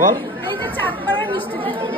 বল। এই যে চাঁদপাড়ার মিষ্টি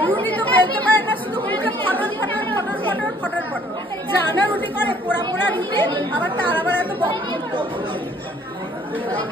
রুটি তো বেলতে পারে না, শুধু মুখে ফটর ফটর ফটর ফটর ফটর ফটর। জানা রুটি করে পোড়া পোড়া রুটি, আবার তার আবার এত বক্তব্য।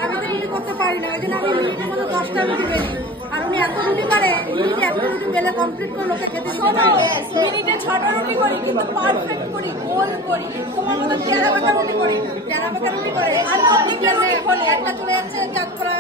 আমি তো রুটি করতে পারি না, ওই জন্য আমি মিনিটের মতো 10টা রুটি বেলি। আর উনি এত রুটি করে, মিনিটে একটা রুটি বেলে কমপ্লিট করে লোকে খেতে দিতে পারে। মিনিটে 6টা রুটি করি, কিন্তু পারফেক্ট করি, গোল করি। তোমার মতো টেরা বাঁকা রুটি করি না, টেরা বাঁকা রুটি করে। আর প্রত্যেকটা রুটি খোলে, একটা চলে যাচ্ছে চাঁদপাড়া,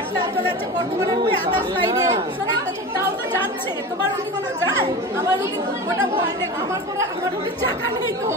একটা চলে যাচ্ছে বর্ধমানের ওই আদার সাইডে, তাও তো যাচ্ছে। তোমার রুটি কোনো যায়? আমার রুটি ওটা বললে আমার করে, আমার রুটির চাকা নেই তো।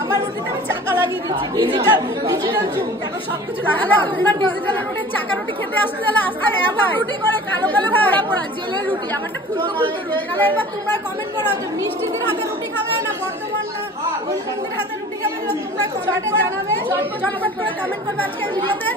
আমার রুটিতে আমি চাকা লাগিয়ে দিচ্ছি। ডিজিটাল যুগ, এখন সবকিছু লাগানো। তোমরা ডিজিটাল রুটির চাকা রুটি খেতে আসতে গেলে আর এমন রুটি করে কালো কালো পোড়া পোড়া জেলের রুটি, আমারটা ফুলকো ফুলকো রুটি। তাহলে এবার তোমরা কমেন্ট করো যে মিষ্টিদের হাতে রুটি খাবে না বর্তমান না বন্ধুদের হাতে রুটি খাবে। তোমরা কমেন্টে জানাবে, ঝটপট করে কমেন্ট করবে আজকের ভিডিওতে।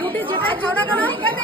রুটি যেটা খাও না কেন